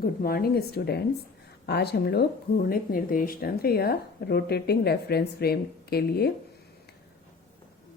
Good morning students. आज हम लोग घूर्णित निर्देश तंत्र या रोटेटिंग रेफरेंस फ्रेम के लिए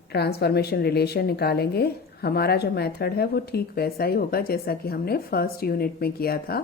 ट्रांसफॉर्मेशन रिलेशन निकालेंगे। हमारा जो मेथड है वो ठीक वैसा ही होगा जैसा कि हमने फर्स्ट यूनिट में किया था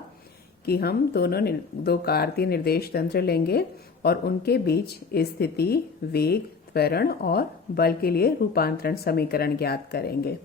कि हम दो कार्तीय निर्देश तंत्र लेंगे और उनके बीच स्थिति, वेग, त्वरण और बल के लिए रूपांतरण समीकरण ज्ञात करेंगे।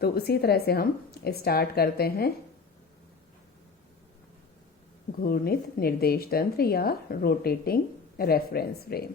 तो उसी तरह से हम स्टार्ट करते हैं घूर्णित निर्देश तंत्र या रोटेटिंग रेफरेंस फ्रेम।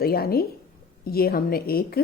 तो यानी ये हमने एक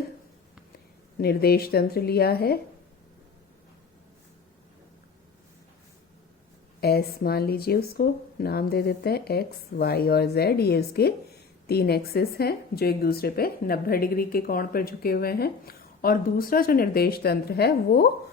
निर्देश तंत्र लिया है, एस मान लीजिए, उसको नाम दे देते हैं एक्स, वाई और जेड। ये उसके तीन एक्सिस हैं जो एक दूसरे पे 90 डिग्री के कोण पर झुके हुए हैं। और दूसरा जो निर्देश तंत्र है वो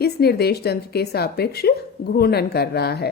इस निर्देश तंत्र के सापेक्ष घूर्णन कर रहा है।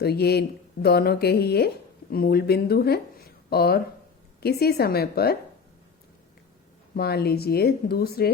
तो ये दोनों के ही ये मूल बिंदु हैं और किसी समय पर मान लीजिए दूसरे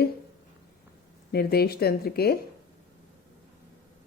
निर्देश तंत्र के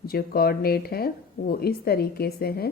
जो कोऑर्डिनेट हैं वो इस तरीके से हैं।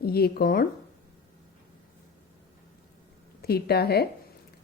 ये कोण थीटा है,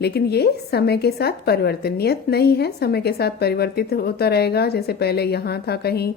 लेकिन ये समय के साथ परिवर्तनीय नहीं है, समय के साथ परिवर्तित होता रहेगा। जैसे पहले यहाँ था, कहीं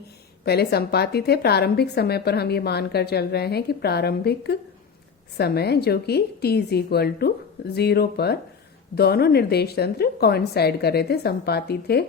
पहले संपाती थे। प्रारंभिक समय पर हम ये मानकर चल रहे हैं कि प्रारंभिक समय जो कि t=0 पर दोनों निर्देश तंत्र कोइंसाइड कर रहे थे, संपाती थे।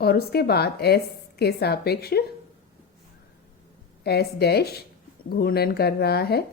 और उसके बाद s के सापेक्ष s डैश घूर्णन कर रहा है।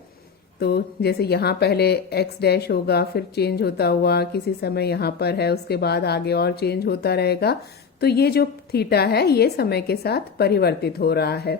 तो जैसे यहाँ पहले x डैश होगा, फिर चेंज होता हुआ किसी समय यहाँ पर है, उसके बाद आगे और चेंज होता रहेगा। तो ये जो थीटा है ये समय के साथ परिवर्तित हो रहा है।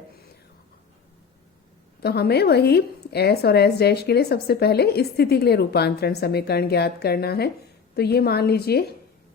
तो हमें वही s और s डैश के लिए सबसे पहले स्थिति के लिए रूपांतरण समीकरण ज्ञात करना है। तो ये मान लीजिए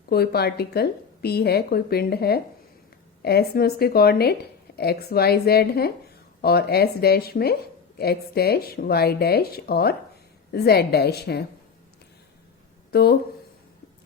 कोई पार्टिकल p है, कोई पिंड है, s में उसके कोऑर्डिनेट x, y, z हैं और s डैश में x डैश, y डैश और z डैश हैं। तो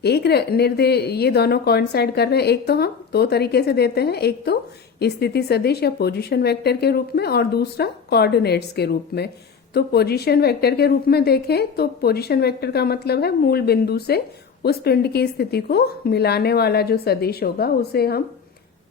एक ये दोनों कोइंसाइड कर रहे हैं। एक तो हम दो तरीके से देते हैं, एक तो स्थिति सदिश या पोजीशन वेक्टर के रूप में और दूसरा कोऑर्डिनेट्स के रूप में। तो पोजीशन वेक्टर के रूप में देखें तो पोजीशन वेक्टर का मतलब है मूल बिंदु से उस पिंड की स्थिति को मिलाने वाला जो सदिश होगा उसे हम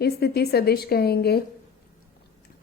स्थिति सदिश कहेंगे।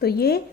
तो ये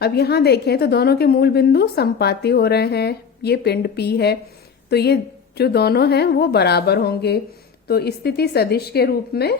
अब यहाँ देखें तो दोनों के मूल बिंदु संपाती हो रहे हैं। ये पिंड P है, तो ये जो दोनों हैं वो बराबर होंगे। तो स्थिति सदिश के रूप में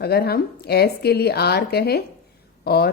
अगर हम S के लिए R कहें और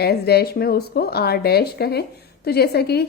S डैश में उसको R डैश कहें, तो जैसा कि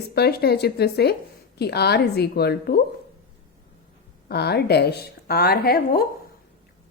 स्पष्ट है चित्र से कि R R डैश, R है वो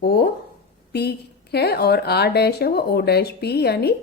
OP है और R डैश है वो O डैश P, यानी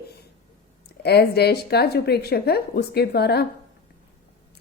S डैश का जो प्रेक्षक है उसके द्वारा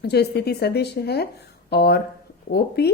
जो स्थिति सदिश है और OP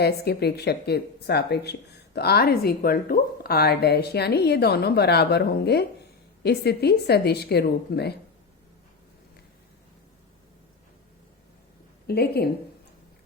S के प्रेक्षक के सापेक्ष। तो R R डैश, यानी ये दोनों बराबर होंगे स्थिति सदिश के रूप में। लेकिन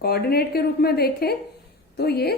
कोऑर्डिनेट के रूप में देखें तो ये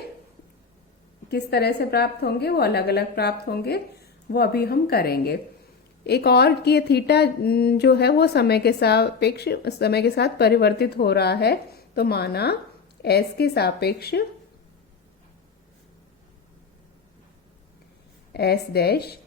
किस तरह से प्राप्त होंगे, वो अलग अलग प्राप्त होंगे, वो अभी हम करेंगे। एक और कि ये थीटा जो है वो समय के सापेक्ष, समय के साथ परिवर्तित हो रहा है। तो माना s के सापेक्ष s डैश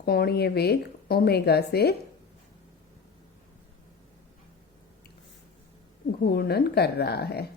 कोणीय वेग ओमेगा से घूर्णन कर रहा है।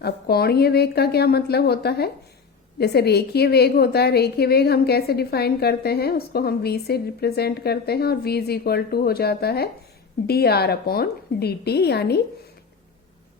अब कोणीय वेग का क्या मतलब होता है? जैसे रेखीय वेग होता है, रेखीय वेग हम कैसे डिफाइन करते हैं, उसको हम v से रिप्रेजेंट करते हैं और v हो जाता है dr/dt, यानी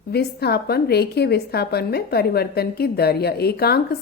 विस्थापन, रेखीय विस्थापन में परिवर्तन की दर या एकांक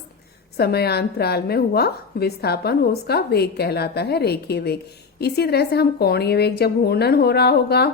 समयांतराल में हुआ विस्थापन, वो उसका वेग कहलाता है, रेखीय वेग। इसी तरह से हम कोणीय वेग, जब घूर्णन हो रहा होगा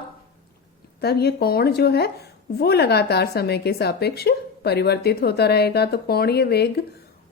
तब ये कोण जो है वो लगातार समय के सापेक्ष परिवर्तित होता रहेगा। तो कोणीय वेग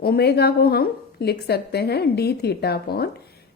ओमेगा को हम लिख सकते हैं D theta upon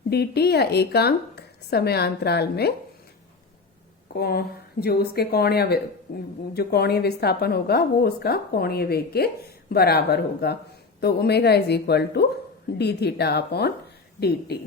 D T, या एकांक समय अंतराल में जो उसके कोणीय विस्थापन होगा वो उसका कोणीय वेग के बराबर होगा। तो omega is equal to D theta upon D T.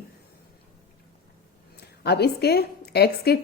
अब इसके x के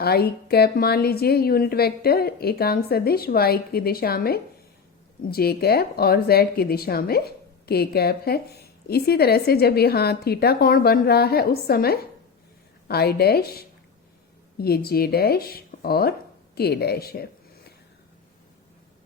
आई कैप मान लीजिए यूनिट वेक्टर, एकांक सदिश y की दिशा में j कैप और z की दिशा में k कैप है। इसी तरह से जब यहाँ थीटा कोण बन रहा है उस समय I डैश, ये J डैश और K डैश है।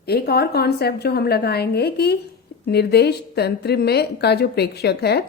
एक और कॉन्सेप्ट जो हम लगाएंगे कि निर्देश तंत्र में का जो प्रेक्षक है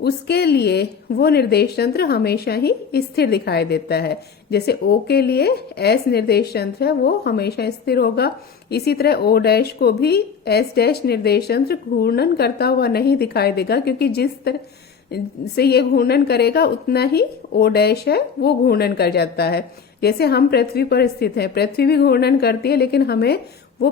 उसके लिए वो निर्देश तंत्र हमेशा ही स्थिर दिखाई देता है। जैसे O के लिए S निर्देश तंत्र है वो हमेशा स्थिर होगा, इसी तरह O डैश को भी S डैश निर्देश तंत्र घूर्णन करता हुआ नहीं दिखाई देगा, क्योंकि जिस तरह से ये घूर्णन करेगा उतना ही O डैश है वो घूर्णन कर जाता है। जैसे हम पृथ्वी पर स्थित हैं, पृथ्वी भी घूर्णन करती है लेकिन हमें वो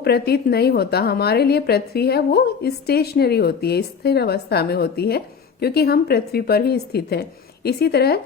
प्रतीत नहीं होता। हमारे लिए पृथ्वी है वो स्टेशनरी होती है, स्थिर अवस्था में होती है, क्योंकि हम पृथ्वी पर ही स्थित हैं। इसी तरह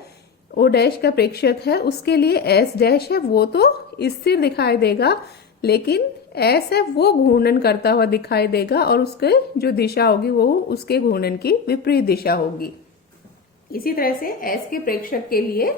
O डैश का प्रेक्षक है उसके लिए S डैश है वो तो स्थिर दिखाई देगा, लेकिन S है वो घूर्णन करता हुआ दिखाई देगा और उसके जो दिशा होगी वो उसके घूर्णन की विपरीत दिशा होगी। इसी तरह से S के प्रेक्षक के लिए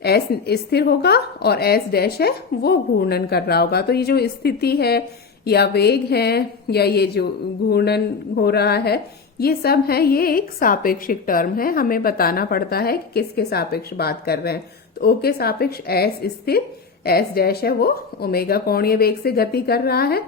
S स्थिर होगा और S डैश है वो घूर्णन कर रहा होगा। तो ये जो स्थिति है या वेग है या ये जो घूर्णन हो रहा है ये सब है, ये एक सापेक्षिक टर्म है। हमें बताना पड़ता है कि किसके सापेक्ष बात कर रहे हैं। तो O के सापेक्ष S स्थिर, S डैश है वो ओमेगा कोणीय वेग से गति कर रहा है।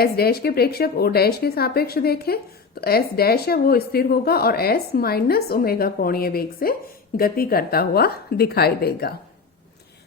S डैश के प्रेक्षक O डैश के सापेक्ष देखें तो S डैश है वो स्थिर होगा और S माइनस ओमेगा कोणीय वेग से गति करता हुआ दिखाई देगा।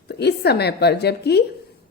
तो इस समय पर जबकि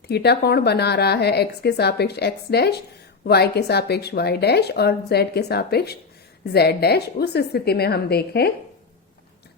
थीटा कोण बना रहा है x के सापेक्ष x डैश, y के सापेक्ष y डैश और z के सापेक्ष z डैश, उस स्थिति में हम देखें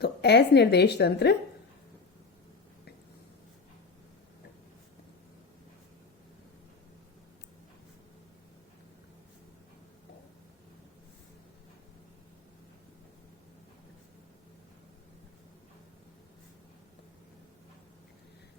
तो S निर्देश तंत्र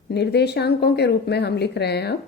निर्देशांकों के रूप में हम लिख रहे हैं। अब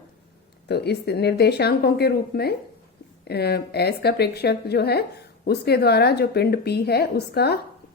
तो इस निर्देशांकों के रूप में S का प्रेक्षक जो है उसके द्वारा जो पिंड P है उसका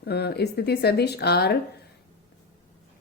स्थिति सदिश R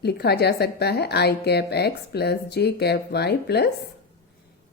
लिखा जा सकता है I cap X plus J cap Y plus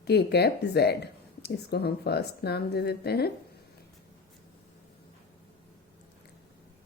K cap Z। इसको हम फर्स्ट नाम दे देते हैं।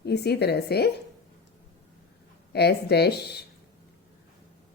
इसी तरह से S डैश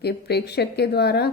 के प्रेक्षक के द्वारा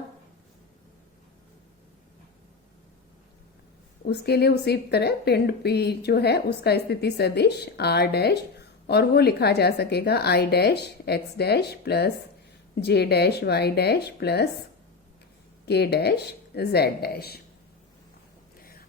उसके लिए उसी तरह पिंड P जो है उसका स्थिति सदिश R डैश, और वो लिखा जा सकेगा I dash X dash plus J dash Y dash plus K dash Z dash.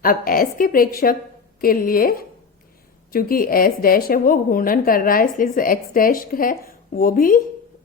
अब S के प्रेक्षक के लिए चूंकि S डैश है वो घूर्णन कर रहा है, इसलिए X डैश है वो भी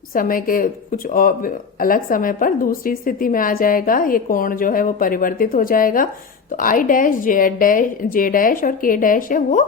समय के कुछ और अलग समय पर दूसरी स्थिति में आ जाएगा। ये कोण जो है वो परिवर्तित हो जाएगा। तो I डैश J डैश और K डैश है वो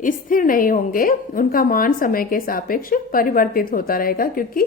स्थिर नहीं होंगे, उनका मान समय के सापेक्ष परिवर्तित होता रहेगा, क्योंकि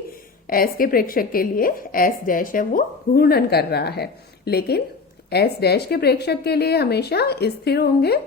S के प्रेक्षक के लिए S डैश है वो घूर्णन कर रहा है, लेकिन S डैश के प्रेक्षक के लिए हमेशा स्थिर होंगे,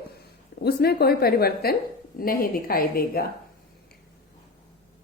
उसमें कोई परिवर्तन नहीं दिखाई देगा।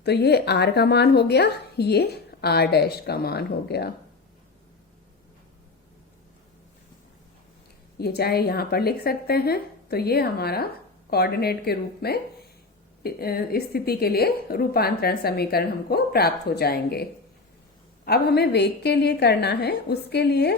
तो ये R का मान हो गया, ये R डैश का मान हो गया। ये चाहे यहां पर लिख सकते हैं। तो ये हमारा कोऑर्डिनेट के रूप में स्थिति के लिए रूपांतरण समीकरण हमको प्राप्त हो जाएंगे। अब हमें वेग के लिए करना है, उसके लिए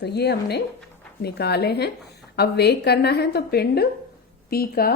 तो ये हमने निकाले हैं। अब वेग करना है तो पिंड P का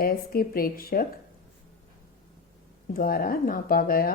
S के प्रेक्षक द्वारा नापा गया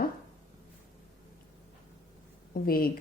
वेग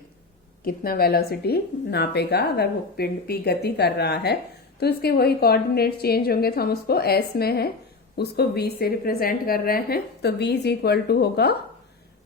कितना वेलोसिटी नापेगा। अगर वो पिंड P गति कर रहा है तो उसके वही कोऑर्डिनेट चेंज होंगे, तो हम उसको S में है उसको V से रिप्रेजेंट कर रहे हैं। तो V इज इक्वल टू होगा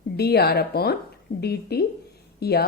D R upon D T या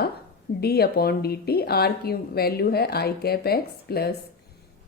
D upon D T. R की वैल्यू है I cap X plus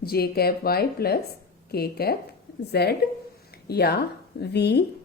J cap Y plus K cap Z, या वी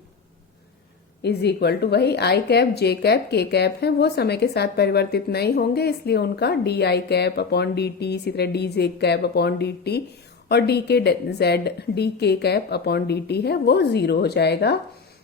इज इक्वल टू वही I cap J cap K cap है वो समय के साथ परिवर्तित नहीं होंगे, इसलिए उनका D I cap upon D T, इसी तरह D J cap upon D T और डी के जेड डी के कैप अपॉन डी टी है वो 0 हो जाएगा।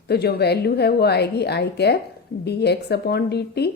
तो जो वैल्यू है वो आएगी I cap D X upon D T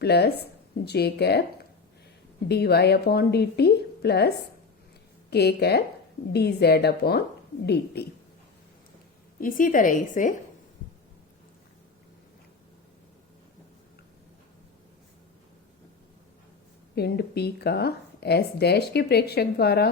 plus J cap D Y upon D T plus K cap D Z upon D T. इसी तरह से पिंड P का S डैश के प्रेक्षक द्वारा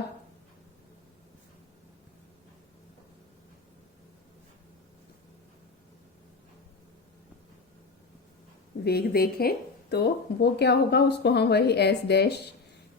वेग देखें तो वो क्या होगा, उसको हम वही S डैश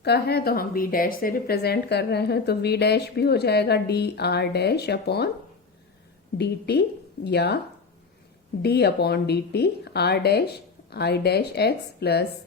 का है तो हम V डैश से रिप्रेजेंट कर रहे हैं, तो V डैश भी हो जाएगा D R dash upon D T या D upon D T R dash I dash X plus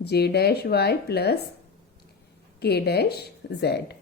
J dash Y plus K dash Z,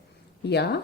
या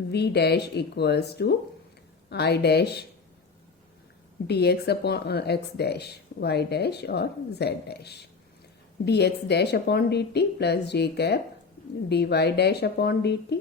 V dash equals to I dash D X upon X dash Y dash और Z dash, D X dash upon D T plus J cap D Y dash upon D T